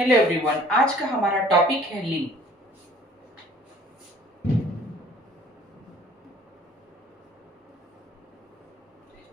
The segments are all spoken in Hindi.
हेलो एवरीवन, आज का हमारा टॉपिक है लिंग।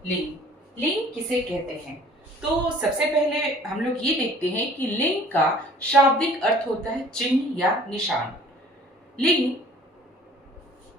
लिंग लिंग किसे कहते हैं? तो सबसे पहले हम लोग ये देखते हैं कि लिंग का शाब्दिक अर्थ होता है चिन्ह या निशान। लिंग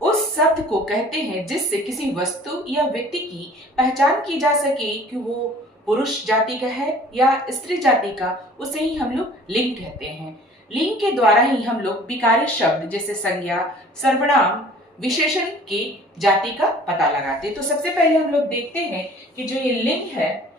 उस शब्द को कहते हैं जिससे किसी वस्तु या व्यक्ति की पहचान की जा सके कि वो पुरुष जाति का है या स्त्री जाति का, उसे ही हम लोग लिंग कहते हैं। लिंग के द्वारा ही हम लोग विकारी शब्द जैसे संज्ञा, सर्वनाम, विशेषण के जाति का पता लगाते हैं। तो सबसे पहले हम लोग देखते हैं कि जो ये लिंग है,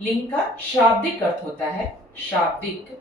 लिंग का शाब्दिक अर्थ होता है शाब्दिक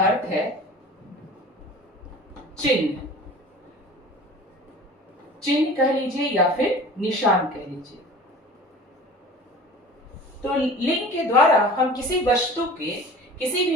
अर्थ है चिन्ह कह लीजिए या फिर निशान कह लीजिए। तो लिंग के द्वारा हम किसी भी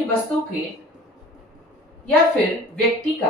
वस्तु के या फिर व्यक्ति का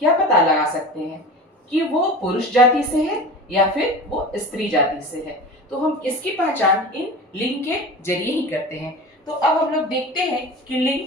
क्या पता लगा सकते हैं कि वो पुरुष जाति से है या फिर वो स्त्री जाति से है। तो हम इसकी पहचान इन लिंग के जरिए ही करते हैं। तो अब हम लोग देखते हैं कि लिंग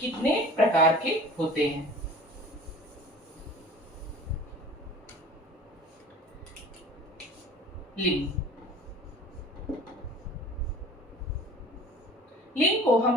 कितने प्रकार के होते हैं। लिंग को हम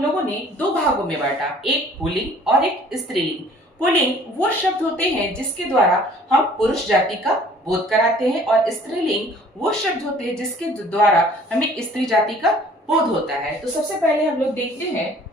लोगों ने दो भागों में बांटा, एक पुल्लिंग और एक स्त्रीलिंग। पुल्लिंग वो शब्द होते हैं जिसके द्वारा हम पुरुष जाति का बोध कराते हैं, और स्त्रीलिंग वो शब्द होते हैं जिसके द्वारा हमें स्त्री जाति का बोध होता है। तो सबसे पहले हम लोग देखते हैं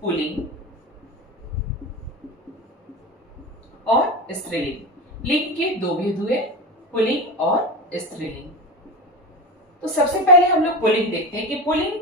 पुल्लिंग और स्त्रीलिंग। लिंग के दो भेद हुए, पुल्लिंग और स्त्रीलिंग। तो सबसे पहले हम लोग पुल्लिंग देखते हैं कि पुल्लिंग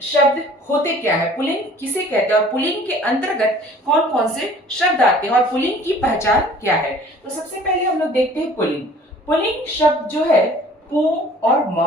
शब्द होते क्या है, पुल्लिंग किसे कहते हैं और पुल्लिंग के अंतर्गत कौन कौन से शब्द आते हैं और पुल्लिंग की पहचान क्या है। तो सबसे पहले हम लोग देखते हैं पुल्लिंग। पुल्लिंग शब्द जो है पु और म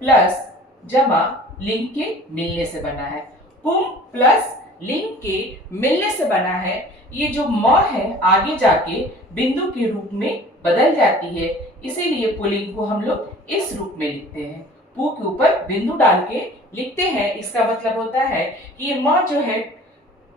प्लस जमा लिंग के मिलने से बना है। पुम प्लस लिंग के मिलने से बना है। ये जो म है आगे जाके बिंदु के रूप में बदल जाती है, इसीलिए पुल्लिंग को हम लोग इस रूप में लिखते हैं। पु के ऊपर बिंदु डाल के लिखते हैं। इसका मतलब होता है कि ये म जो है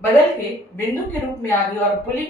बदल के बिंदु के रूप में आ गई और पुल्लिंग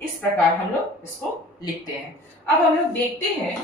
इस प्रकार हम लोग इसको लिखते हैं। अब हम लोग देखते हैं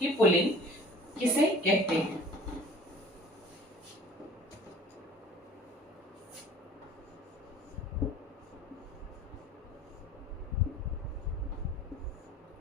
कि पुल्लिंग किसे कहते हैं।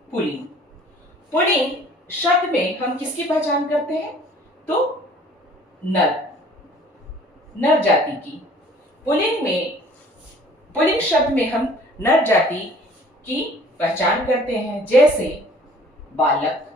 पुल्लिंग पुल्लिंग शब्द में हम किसकी पहचान करते हैं? तो नर जाति की। पुल्लिंग शब्द में हम नर जाति की पहचान करते हैं, जैसे बालक,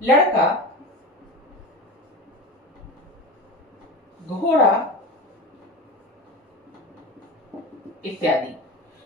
लड़का, घोड़ा इत्यादि।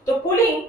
तो पुल्लिंग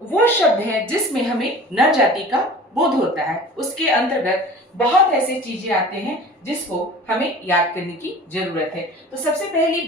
वो शब्द है जिसमें हमें नर जाति का बोध होता है। उसके अंतर्गत बहुत ऐसे चीजें आते हैं जिसको हमें याद करने की जरूरत है। तो सबसे पहली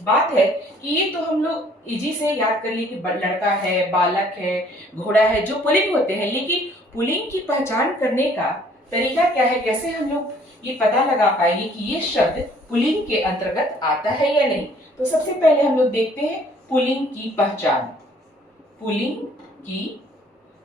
बात है कि ये तो हम लोग इजी से याद कर लिए कि लड़का है, बालक है, घोड़ा है, जो पुल्लिंग होते हैं। लेकिन पुल्लिंग की पहचान करने का तरीका क्या है, कैसे हम लोग ये पता लगा पाएंगे कि ये शब्द पुल्लिंग के अंतर्गत आता है या नहीं? तो सबसे पहले हम लोग देखते हैं पुल्लिंग की पहचान। पुल्लिंग की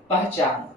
पहचान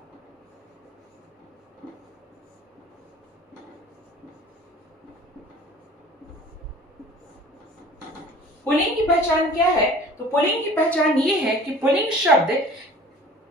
पुल्लिंग की पहचान क्या है? तो पुल्लिंग की पहचान ये है कि पुल्लिंग शब्द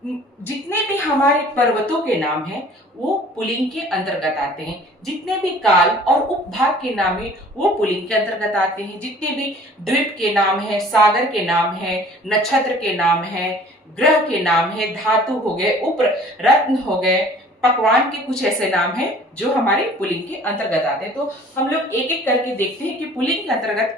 जितने भी हमारे पर्वतों के नाम हैं वो पुल्लिंग के अंतर्गत आते हैं। जितने भी काल और उपभाग के नाम है वो पुल्लिंग के अंतर्गत आते हैं। जितने भी द्वीप के नाम है, सागर के नाम है, नक्षत्र के नाम है, ग्रह के नाम है, धातु हो गए, उपरत्न हो गए, पकवान के कुछ ऐसे नाम हैं जो हमारे पुल्लिंग के अंतर्गत आते हैं। तो हम लोग एक एक करके देखते हैं कि पुल्लिंग के अंतर्गत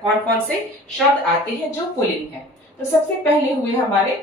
कौन कौन से शब्द आते हैं जो पुल्लिंग है। तो सबसे पहले हुए हमारे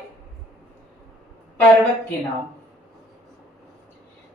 पर्वत के नाम।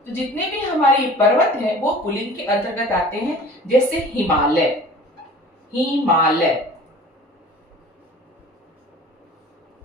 तो जितने भी हमारे पर्वत हैं वो पुल्लिंग के अंतर्गत आते हैं, जैसे हिमालय,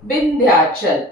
विंध्याचल,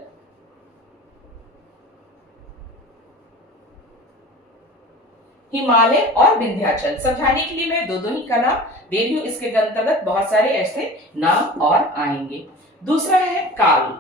हिमालय और विंध्याचल। समझाने के लिए मैं दो दो ही का नाम दे रही हूं, इसके अंतर्गत बहुत सारे ऐसे नाम और आएंगे। दूसरा है काल।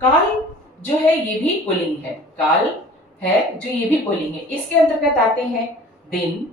काल जो है ये भी पुल्लिंग है, काल है जो ये भी पुल्लिंग है। इसके अंतर्गत आते हैं दिन,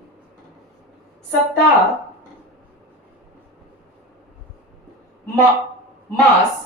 सप्ताह, मास,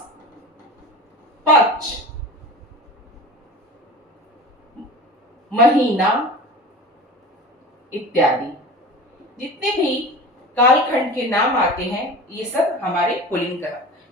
पक्ष, महीना इत्यादि। जितने भी कालखंड के नाम आते हैं ये सब हमारे पुल्लिंग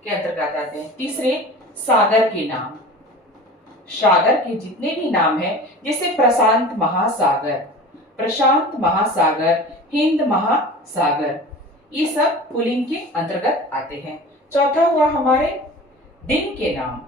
के अंतर्गत आते हैं। तीसरे सागर के नाम। सागर के जितने भी नाम हैं, जैसे प्रशांत महासागर, हिंद महासागर, ये सब पुल्लिंग के अंतर्गत आते हैं। चौथा हुआ हमारे दिन के नाम।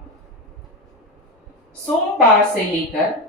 सोमवार से लेकर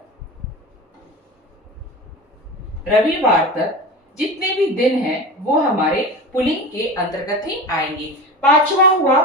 रविवार तक जितने भी दिन हैं वो हमारे पुल्लिंग के अंतर्गत ही आएंगे। पांचवा हुआ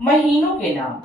महीनों के नाम।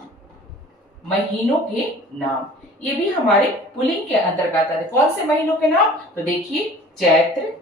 महीनों के नाम ये भी हमारे पुल्लिंग के अंतर्गत आते हैं। कौन से महीनों के नाम? तो देखिए, चैत्र,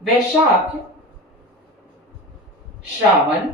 वैशाख, श्रावण,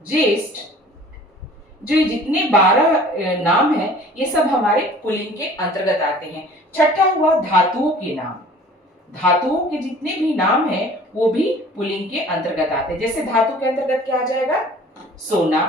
ज्येष्ठ, जो ये जितने 12 नाम हैं ये सब हमारे पुल्लिंग के अंतर्गत आते हैं। छठा हुआ धातुओं के नाम। धातुओं के जितने भी नाम हैं वो भी पुल्लिंग के अंतर्गत आते हैं। जैसे धातु के अंतर्गत क्या आ जाएगा? सोना,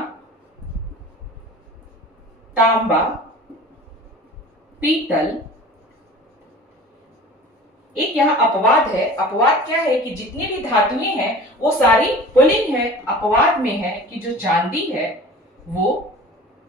तांबा, पीतल। एक यहाँ अपवाद है। अपवाद क्या है कि जितनी भी धातुएं हैं वो सारी पुल्लिंग है। अपवाद में है कि जो चांदी है वो,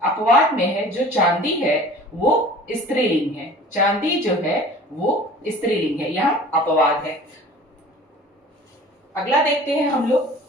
अपवाद में है जो चांदी है वो स्त्रीलिंग है। चांदी जो है वो स्त्रीलिंग है, यहाँ अपवाद है। अगला देखते हैं हम लोग।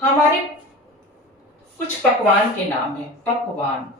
हमारे कुछ पकवान के नाम है। पकवान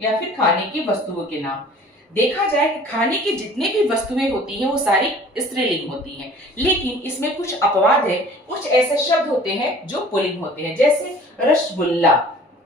या फिर खाने की वस्तुओं के नाम। देखा जाए कि खाने की जितनी भी वस्तुएं होती हैं वो सारी स्त्रीलिंग होती हैं, लेकिन इसमें कुछ अपवाद है। कुछ ऐसे शब्द होते हैं जो पुल्लिंग होते हैं, जैसे रसगुल्ला,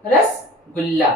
रसगुल्ला,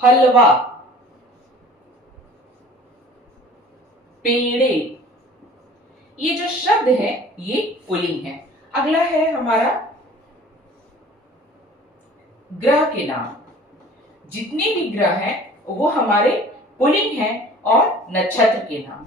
हलवा, पेड़े। ये जो शब्द है ये पुल्लिंग है। अगला है हमारा ग्रह के नाम। जितने भी ग्रह हैं वो हमारे पुल्लिंग हैं। और नक्षत्र के नाम,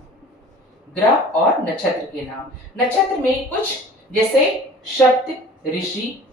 ग्रह और नक्षत्र के नाम। नक्षत्र में कुछ जैसे सप्त ऋषि,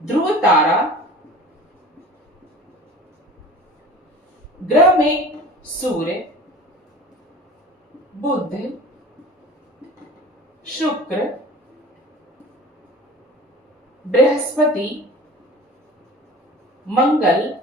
ध्रुव तारा। ग्रह में सूर्य, बुध, शुक्र, बृहस्पति, मंगल।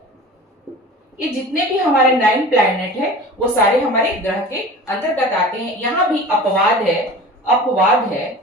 ये जितने भी हमारे 9 प्लैनेट है वो सारे हमारे ग्रह के अंतर्गत आते हैं। यहां भी अपवाद है। अपवाद है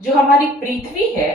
जो हमारी पृथ्वी है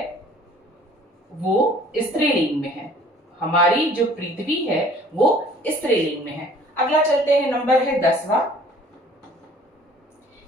वो स्त्रीलिंग में है। हमारी जो पृथ्वी है वो स्त्रीलिंग में है। अगला चलते हैं, नंबर है 10वां।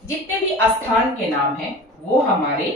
जितने भी स्थान के नाम हैं वो हमारे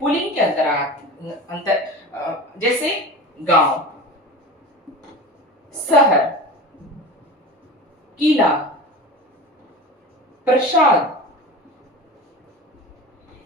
पुल्लिंग के अंतर जैसे गांव, शहर, किला, प्रसाद।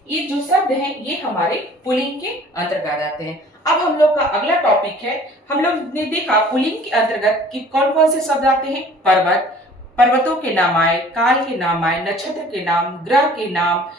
ये जो शब्द हैं ये हमारे पुल्लिंग के अंतर्गत आते हैं। अब हम लोग का अगला टॉपिक है। हम लोग ने देखा पुल्लिंग के अंतर्गत कि कौन कौन से शब्द आते हैं। पर्वत, पर्वतों के नाम आए, काल के नाम आए, नक्षत्र के नाम, ग्रह के नाम,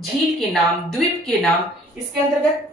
झील के नाम, द्वीप के नाम। इसके अंतर्गत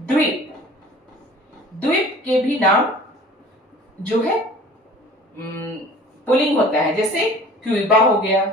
द्वीप, द्वीप के भी नाम जो है पुल्लिंग होता है। जैसे क्यूबा हो गया,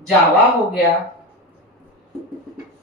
जावा हो गया।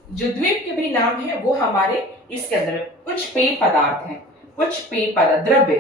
जो द्वीप के भी नाम है वो हमारे इसके अंदर। कुछ पेय पदार्थ हैं, कुछ पेय पदार्थ, द्रव्य,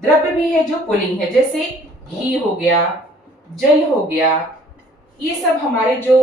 द्रव्य भी है जो पुल्लिंग है। जैसे घी हो गया, जल हो गया। ये सब हमारे जो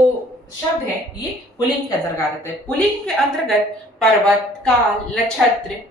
शब्द हैं ये पुल्लिंग के अंतर्गत आते हैं। पुल्लिंग के अंतर्गत पर्वत, काल, नक्षत्र,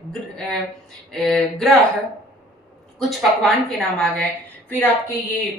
ग्रह, कुछ पकवान के नाम आ गए। फिर आपके ये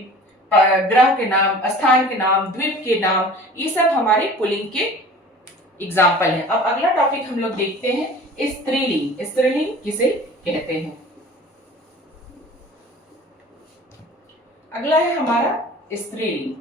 ग्रह के नाम, स्थान के नाम, द्वीप के नाम, ये सब हमारे पुल्लिंग के एग्जाम्पल है। अब अगला टॉपिक हम लोग देखते हैं स्त्रीलिंग। स्त्रीलिंग किसे कहते हैं? अगला है हमारा स्त्रीलिंग।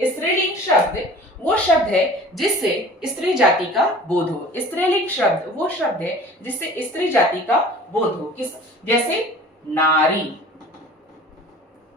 स्त्रीलिंग शब्द वो शब्द है जिससे स्त्री जाति का बोध हो। स्त्रीलिंग शब्द वो शब्द है जिससे स्त्री जाति का बोध हो। किस जैसे नारी,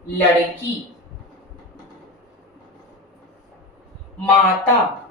लड़की, माता,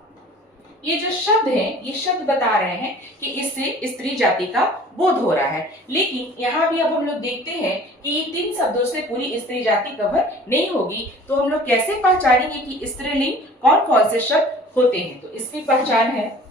ये जो शब्द हैं, ये शब्द बता रहे हैं कि इससे स्त्री जाति का बोध हो रहा है। लेकिन यहाँ भी अब हम लोग देखते हैं कि ये 3 शब्दों से पूरी स्त्री जाति कवर नहीं होगी, तो हम लोग कैसे पहचानेंगे कि स्त्रीलिंग कौन कौन से शब्द होते हैं? तो इसकी पहचान है,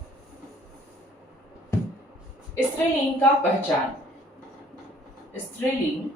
स्त्रीलिंग का पहचान, स्त्रीलिंग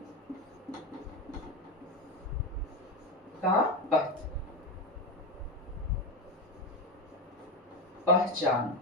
का पहचान।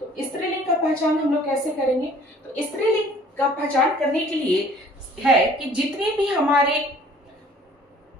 तो स्त्रीलिंग का पहचान हम लोग कैसे करेंगे? तो स्त्रीलिंग का पहचान करने के लिए है कि जितने भी हमारे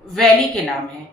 वैली के नाम हैं,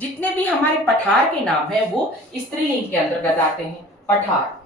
जितने भी हमारे पठार के नाम हैं, वो स्त्रीलिंग के अंतर्गत आते हैं। पठार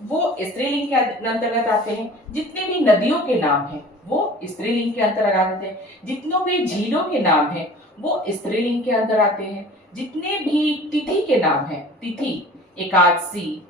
वो स्त्रीलिंग के अंतर्गत आते हैं। जितने भी नदियों के नाम हैं वो स्त्रीलिंग के अंतर्गत आते हैं। जितने भी झीलों के नाम हैं वो स्त्रीलिंग के अंदर आते हैं। जितने भी तिथि के नाम हैं, तिथि, एकादशी,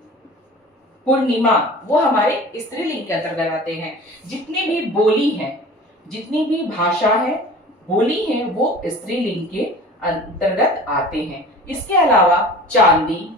पूर्णिमा, वो हमारे स्त्रीलिंग के अंतर्गत आते हैं। जितने भी बोली हैं, जितनी भी भाषा है, बोली है, वो स्त्रीलिंग के अंतर्गत आते हैं। इसके अलावा चांदी,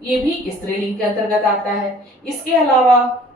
ये भी स्त्रीलिंग के अंतर्गत आता है। इसके अलावा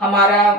हमारा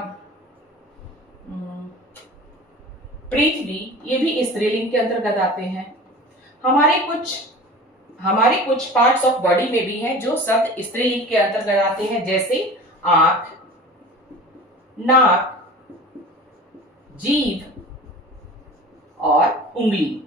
पृथ्वी, ये भी स्त्रीलिंग के अंतर्गत आते हैं। हमारे कुछ पार्ट्स ऑफ बॉडी में भी हैं जो शब्द स्त्रीलिंग के अंतर्गत आते हैं, जैसे आंख, नाक, जीभ और उंगली।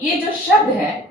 ये जो शब्द हैं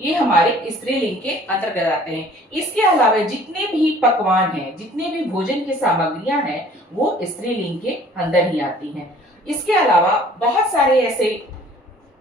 ये हमारे स्त्रीलिंग के अंतर्गत आते हैं। इसके अलावा जितने भी पकवान हैं, जितने भी भोजन की सामग्रियां हैं, वो स्त्रीलिंग के अंदर ही आती हैं। इसके अलावा बहुत सारे ऐसे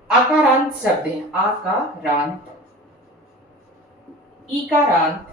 आकारांत शब्द हैं, आकारांत, ईकारांत,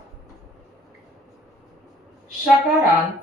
शकारांत,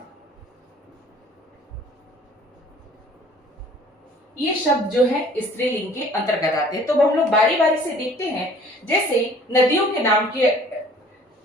ये शब्द जो है स्त्रीलिंग के अंतर्गत आते हैं। तो हम लोग बारी बारी से देखते हैं। जैसे नदियों के नाम के,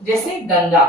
जैसे गंगा,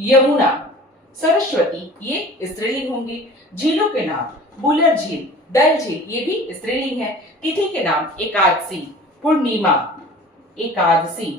यमुना, सरस्वती, ये स्त्रीलिंग होंगे। झीलों के नाम, बुलर झील, डल झील, ये भी स्त्रीलिंग है। तिथि के नाम, एकादशी, पूर्णिमा, एकादशी,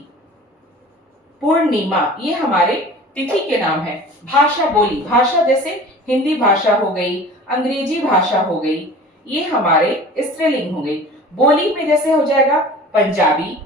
पूर्णिमा, ये हमारे तिथि के नाम है। भाषा, बोली, भाषा जैसे हिंदी भाषा हो गई, अंग्रेजी भाषा हो गई, ये हमारे स्त्रीलिंग हो गई। बोली में जैसे हो जाएगा पंजाबी,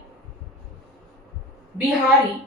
बिहारी,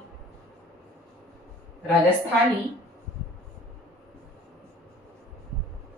राजस्थानी,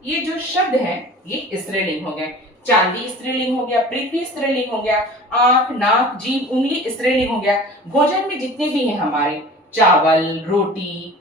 ये जो शब्द हैं ये स्त्रीलिंग हो गए। चांदी स्त्रीलिंग हो गया, पृथ्वी स्त्रीलिंग हो गया, आंख, नाक, जीभ, उंगली स्त्रीलिंग हो गया। भोजन में जितने भी हैं हमारे, चावल, रोटी,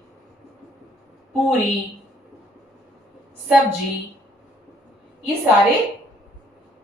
पूरी, सब्जी, ये सारे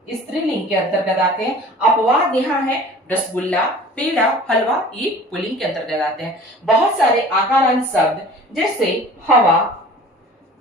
स्त्रीलिंग के अंतर्गत आते हैं। अपवाद यहाँ है रसगुल्ला, पेड़ा, हलवा, ये पुल्लिंग के अंतर्गत आते हैं। बहुत सारे आकारांत शब्द जैसे हवा,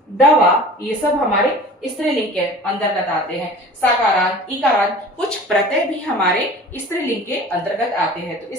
दवा, ये सब हमारे स्त्रीलिंग के अंतर्गत आते हैं। सकारांत, इकारांत, कुछ प्रत्यय भी हमारे स्त्रीलिंग के अंतर्गत आते हैं। तो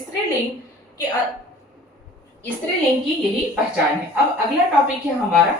स्त्रीलिंग की यही पहचान है। अब अगला टॉपिक है हमारा,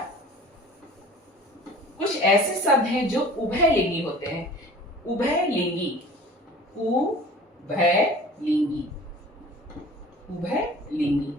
कुछ ऐसे शब्द हैं जो उभयलिंगी होते हैं। उभयलिंगी, उभयलिंगी, उभयलिंगी।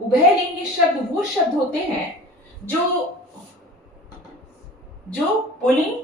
उभयलिंगी शब्द वो शब्द होते हैं जो पुल्लिंग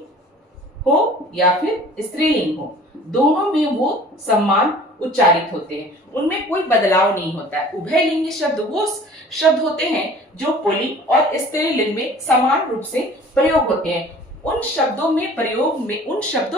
हो या फिर स्त्रीलिंग हो, दोनों में वो समान उच्चारित होते हैं, उनमें कोई बदलाव नहीं होता है। उभयलिंगी शब्द वो शब्द होते हैं जो पुल्लिंग और स्त्रीलिंग में समान रूप से प्रयोग होते हैं। उन शब्दों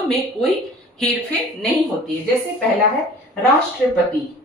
में कोई हेरफेर नहीं होती है। जैसे पहला है राष्ट्रपति,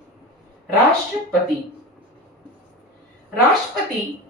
राष्ट्रपति। राष्ट्रपति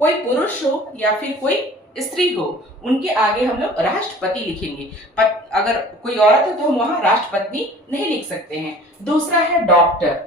कोई पुरुष हो या फिर कोई स्त्री हो, उनके आगे हम लोग राष्ट्रपति लिखेंगे। अगर कोई औरत है तो हम वहां राष्ट्रपति नहीं लिख सकते हैं। दूसरा है डॉक्टर।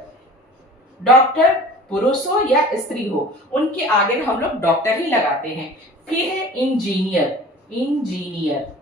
डॉक्टर पुरुष हो या स्त्री हो, उनके आगे हम लोग डॉक्टर ही लगाते हैं। फिर है इंजीनियर, इंजीनियर,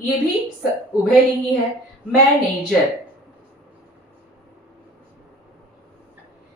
ये भी उभयलिंगी है। मैनेजर,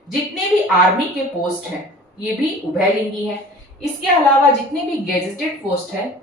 जितने भी आर्मी के पोस्ट हैं ये भी उभयलिंगी है। इसके अलावा जितने भी गेजेटेड पोस्ट है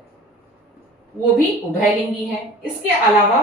वो भी उभयलिंगी है। इसके अलावा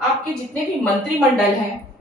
आपके जितने भी मंत्रिमंडल हैं,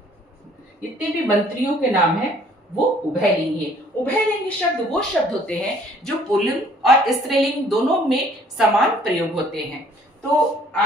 जितने भी मंत्रियों के नाम हैं वो उभयलिंगी है। उभयलिंगी शब्द वो शब्द होते हैं जो पुल्लिंग और स्त्रीलिंग दोनों में समान प्रयोग होते हैं। तो आज